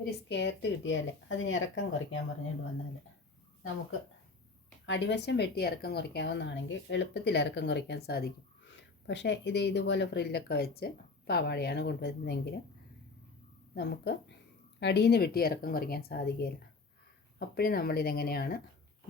ഒരു സ്കേർട്ട് കിട്ടിയാൽ അതിന് ഇറക്കം കുറയ്ക്കാൻ പറഞ്ഞുകൊണ്ട് വന്നാൽ നമുക്ക് അടിവശം വെട്ടി ഇറക്കം കുറയ്ക്കാവുന്നതാണെങ്കിൽ എളുപ്പത്തിൽ ഇറക്കം കുറയ്ക്കാൻ സാധിക്കും. പക്ഷേ ഇതുപോലെ ഫ്രില്ലൊക്കെ വെച്ച് പാവാടയാണ് കൊണ്ടുവരുന്നതെങ്കിൽ നമുക്ക് അടിയിൽ നിന്ന് വെട്ടി ഇറക്കം കുറയ്ക്കാൻ സാധിക്കില്ല. അപ്പോഴും നമ്മളിതെങ്ങനെയാണ്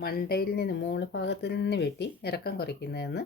മണ്ടയിൽ നിന്ന് മുകൾ ഭാഗത്തിൽ നിന്ന് വെട്ടി ഇറക്കം കുറയ്ക്കുന്നതെന്ന്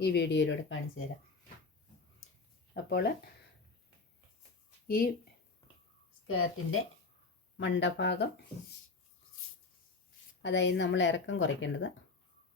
ഈ വീഡിയോയിലൂടെ കാണിച്ചു തരാം. അപ്പോൾ ഈ സ്കേർട്ടിൻ്റെ മണ്ടഭാഗം, അതായത് നമ്മൾ ഇറക്കം കുറയ്ക്കേണ്ടത്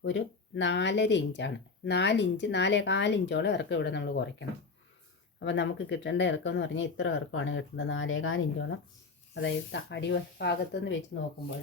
ഒരു 4.5 ഇഞ്ചാണ്. 4 ഇഞ്ച് 4.25 ഇഞ്ചോളം ഇറക്കം ഇവിടെ നമ്മൾ കുറയ്ക്കണം. അപ്പോൾ നമുക്ക് കിട്ടേണ്ട ഇറക്കം എന്ന് പറഞ്ഞാൽ ഇത്ര ഇറക്കമാണ് കിട്ടുന്നത്, 4.25 ഇഞ്ചോളം. അതായത് അടി ഭാഗത്തുനിന്ന് വെച്ച് നോക്കുമ്പോൾ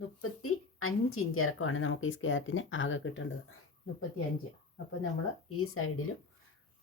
35 ഇഞ്ച് ഇറക്കമാണ് നമുക്ക് ഈ സ്കേർട്ടിന് ആകെ കിട്ടേണ്ടത്, 35. അപ്പോൾ നമ്മൾ ഈ സൈഡിലും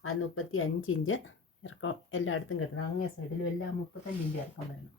ആ 35 ഇഞ്ച് ഇറക്കം എല്ലായിടത്തും കിട്ടണം. അങ്ങേ സൈഡിലും എല്ലാം 35 ഇഞ്ച് ഇറക്കം വരണം.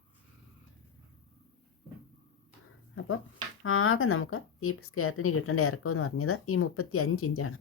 അപ്പം ആകെ നമുക്ക് ഈ സ്കേർട്ടിന് കിട്ടേണ്ട ഇറക്കം എന്ന് പറഞ്ഞത് ഈ 35 ഇഞ്ചാണ്.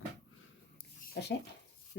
പക്ഷേ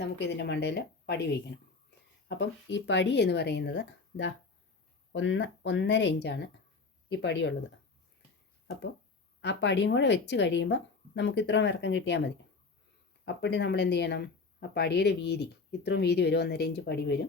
നമുക്കിതിൻ്റെ മണ്ടയിൽ പടി വയ്ക്കണം. അപ്പം ഈ പടി എന്ന് പറയുന്നത് ഇതാ 1.5 ഇഞ്ചാണ് ഈ പടിയുള്ളത്. അപ്പോൾ ആ പടിയും കൂടെ വെച്ച് കഴിയുമ്പോൾ നമുക്ക് ഇത്രയും ഇറക്കം കിട്ടിയാൽ മതി. അപ്പോഴും നമ്മൾ എന്ത് ചെയ്യണം, ആ പടിയുടെ വീതി ഇത്രയും വീതി വരും, 1.5 ഇഞ്ച് പടി വരും.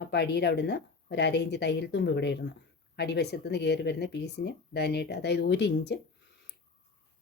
ആ പടിയുടെ അവിടുന്ന് ഒരു 1/2 ഇഞ്ച് തയ്യൽ തുമ്പ് ഇവിടെ ഇടണം. അടിവശത്തുനിന്ന് കയറി വരുന്ന പീസിന് ഇടാനായിട്ട്, അതായത് 1 ഇഞ്ച്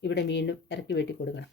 ഇവിടെ വീണ്ടും ഇറക്കി വെട്ടി കൊടുക്കണം.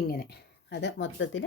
ഇങ്ങനെ അത് മൊത്തത്തിൽ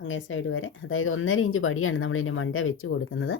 അങ്ങേ സൈഡ് വരെ, അതായത് 1.5 ഇഞ്ച് പടിയാണ് നമ്മളിതിൻ്റെ മണ്ട വെച്ച് കൊടുക്കുന്നത്.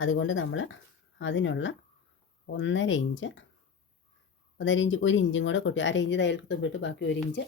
അതുകൊണ്ട് നമ്മൾ അതിനുള്ള 1.5 ഇഞ്ച് 1 ഇഞ്ചും കൂടെ കൂട്ടി 1/2 ഇഞ്ച് തയ്യൽ തുമ്പിട്ട് ബാക്കി 1 ഇഞ്ച്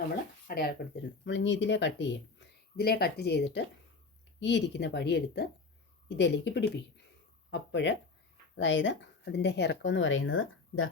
നമ്മൾ അടയാളപ്പെടുത്തിയിട്ടുണ്ട്. നമ്മൾ ഇനി ഇതിലേ കട്ട് ചെയ്യും. ഇതിലേ കട്ട് ചെയ്തിട്ട് ഈ ഇരിക്കുന്ന പടിയെടുത്ത് ഇതിലേക്ക് പിടിപ്പിക്കും. അപ്പോൾ അതായത് അതിൻ്റെ ഇറക്കം എന്ന് പറയുന്നത് ഇതാ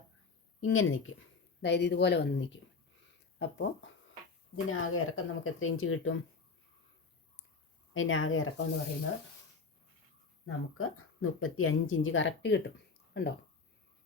ഇങ്ങനെ നിൽക്കും, അതായത് ഇതുപോലെ വന്ന് നിൽക്കും. അപ്പോൾ ഇതിനാകെ ഇറക്കം നമുക്ക് എത്ര ഇഞ്ച് കിട്ടും? അതിൻ്റെ ആകെ ഇറക്കം എന്ന് പറയുന്നത് നമുക്ക് 35 ഇഞ്ച് കറക്റ്റ് കിട്ടും. കണ്ടോ,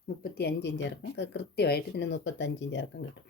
35 ഇഞ്ച് ഇറക്കം കൃത്യമായിട്ട് ഇതിന് 35 ഇഞ്ച് ഇറക്കം കിട്ടും.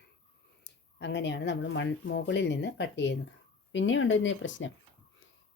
അങ്ങനെയാണ് നമ്മൾ മുകളിൽ നിന്ന് കട്ട് ചെയ്യുന്നത്. പിന്നെയുണ്ട് ഇതിൻ്റെ പ്രശ്നം,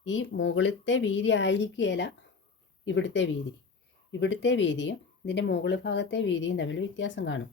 ഈ മുകളിലത്തെ വീതി ആയിരിക്കുകയില്ല ഇവിടുത്തെ വീതി. ഇവിടുത്തെ വീതിയും ഇതിൻ്റെ മുകൾ ഭാഗത്തെ വീതിയും തമ്മിൽ വ്യത്യാസം കാണും.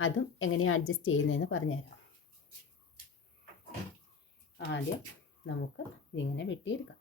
അതും എങ്ങനെയാണ് അഡ്ജസ്റ്റ് ചെയ്യുന്നതെന്ന് പറഞ്ഞുതരാം. ആദ്യം നമുക്ക് ഇതിങ്ങനെ വെട്ടിയെടുക്കാം.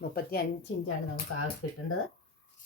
മുപ്പത്തി 5 ഇഞ്ചാണ് നമുക്ക് ആകെ കിട്ടേണ്ടത്.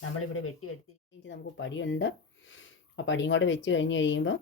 നമ്മളിവിടെ വെട്ടി എടുത്തിട്ട് ഇഞ്ച് നമുക്ക് പടിയുണ്ട്. ആ പടിയും കൂടെ വെച്ച് കഴിഞ്ഞ് കഴിയുമ്പോൾ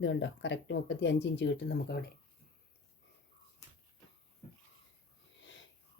ഇതുണ്ടോ, കറക്റ്റ് 35 ഇഞ്ച് കിട്ടും നമുക്കവിടെ.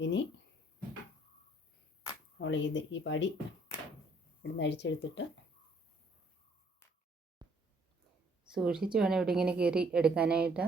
ഇനി നമ്മൾ ഈ പടി ഇവിടുന്ന് അഴിച്ചെടുത്തിട്ട് സൂക്ഷിച്ച് വേണം ഇവിടെ ഇങ്ങനെ കയറി എടുക്കാനായിട്ട്.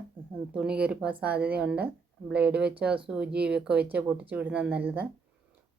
തുണി കയറിപ്പോകാൻ സാധ്യതയുണ്ട്. ബ്ലേഡ് വെച്ചോ സൂചി ഒക്കെ വെച്ചോ പൊട്ടിച്ച് വിടുന്നത് നല്ലത്.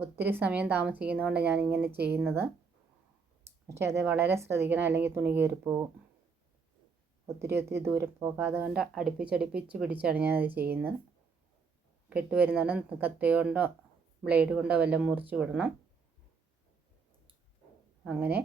ഒത്തിരി സമയം താമസിക്കുന്നതുകൊണ്ട് ഞാനിങ്ങനെ ചെയ്യുന്നത്. പക്ഷേ അത് വളരെ ശ്രദ്ധിക്കണം, അല്ലെങ്കിൽ തുണി കയറിപ്പോവും. ഒത്തിരി ദൂരം പോകാതെ കൊണ്ട് അടുപ്പിച്ച് പിടിച്ചാണ് ഞാനത് ചെയ്യുന്നത്. കെട്ട് വരുന്നുണ്ട് കത്തി കൊണ്ടോ ബ്ലേഡ് കൊണ്ടോ വല്ലതും മുറിച്ച് വിടണം. അങ്ങനെ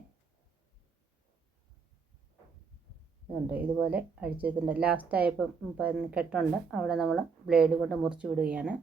ഉണ്ട്, ഇതുപോലെ അഴിച്ചിട്ടുണ്ട്. ലാസ്റ്റ് ആയപ്പം കെട്ടുണ്ട്, അവിടെ നമ്മൾ ബ്ലേഡ് കൊണ്ട് മുറിച്ച് വിടുകയാണ്.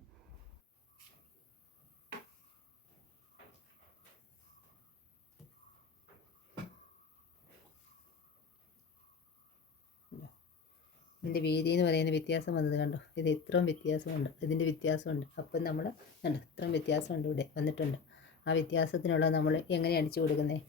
ഇതിൻ്റെ വീതി എന്ന് പറയുന്ന വ്യത്യാസം വന്നത് കണ്ടോ, ഇത് ഇത്രയും വ്യത്യാസമുണ്ട്, ഇതിൻ്റെ വ്യത്യാസമുണ്ട്. അപ്പം നമ്മൾ കണ്ടോ ഇത്രയും വ്യത്യാസമുണ്ട് ഇവിടെ വന്നിട്ടുണ്ട്. ആ വ്യത്യാസത്തിനുള്ള നമ്മൾ എങ്ങനെ അടിച്ചു കൊടുക്കുന്നത്?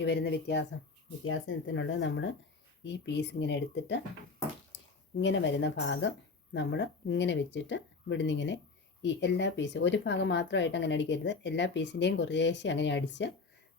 ഈ വരുന്ന വ്യത്യാസത്തിനുള്ള നമ്മൾ ഈ പീസ് ഇങ്ങനെ എടുത്തിട്ട് ഇങ്ങനെ വരുന്ന ഭാഗം നമ്മൾ ഇങ്ങനെ വെച്ചിട്ട് ഇവിടുന്ന് ഇങ്ങനെ ഈ എല്ലാ പീസും ഒരു ഭാഗം മാത്രമായിട്ട് അങ്ങനെ അടിക്കരുത്. എല്ലാ പീസിൻ്റെയും കുറേശ്ശെ അങ്ങനെ അടിച്ച്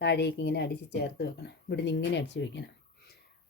താഴേക്ക് ഇങ്ങനെ അടിച്ച് ചേർത്ത് വെക്കണം. ഇവിടുന്ന് ഇങ്ങനെ അടിച്ച് വെക്കണം.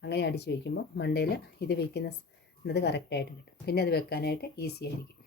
അങ്ങനെ അടിച്ച് വയ്ക്കുമ്പോൾ മണ്ടയിൽ ഇത് വയ്ക്കുന്നത് കറക്റ്റായിട്ട് കിട്ടും. പിന്നെ അത് വെക്കാനായിട്ട് ഈസി ആയിരിക്കും.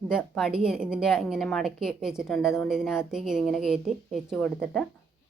ഇത് പടി ഇതിൻ്റെ ഇങ്ങനെ മടക്കി വെച്ചിട്ടുണ്ട്, അതുകൊണ്ട് ഇതിനകത്തേക്ക് ഇതിങ്ങനെ കയറ്റി വെച്ച് കൊടുത്തിട്ട്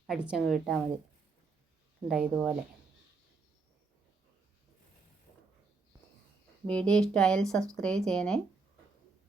അടിച്ചങ്ങ് വിട്ടാൽ മതി. ഉണ്ടായി ഇതുപോലെ. വീഡിയോ ഇഷ്ടമായാൽ സബ്സ്ക്രൈബ് ചെയ്യണേ,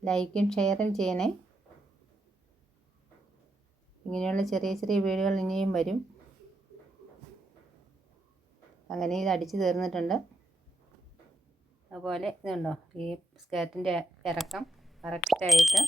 ലൈക്കും ഷെയറും ചെയ്യണേ. ഇങ്ങനെയുള്ള ചെറിയ വീഡിയോകൾ ഇനിയും വരും. അങ്ങനെ ഇത് അടിച്ച് തീർന്നിട്ടുണ്ട്. അതുപോലെ ഇതുണ്ടോ ഈ സ്കേർട്ടിൻ്റെ ഇറക്കം കറക്റ്റായിട്ട്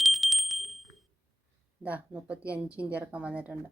ഇതാ 35 ഇഞ്ച് ഇറക്കം വന്നിട്ടുണ്ട്.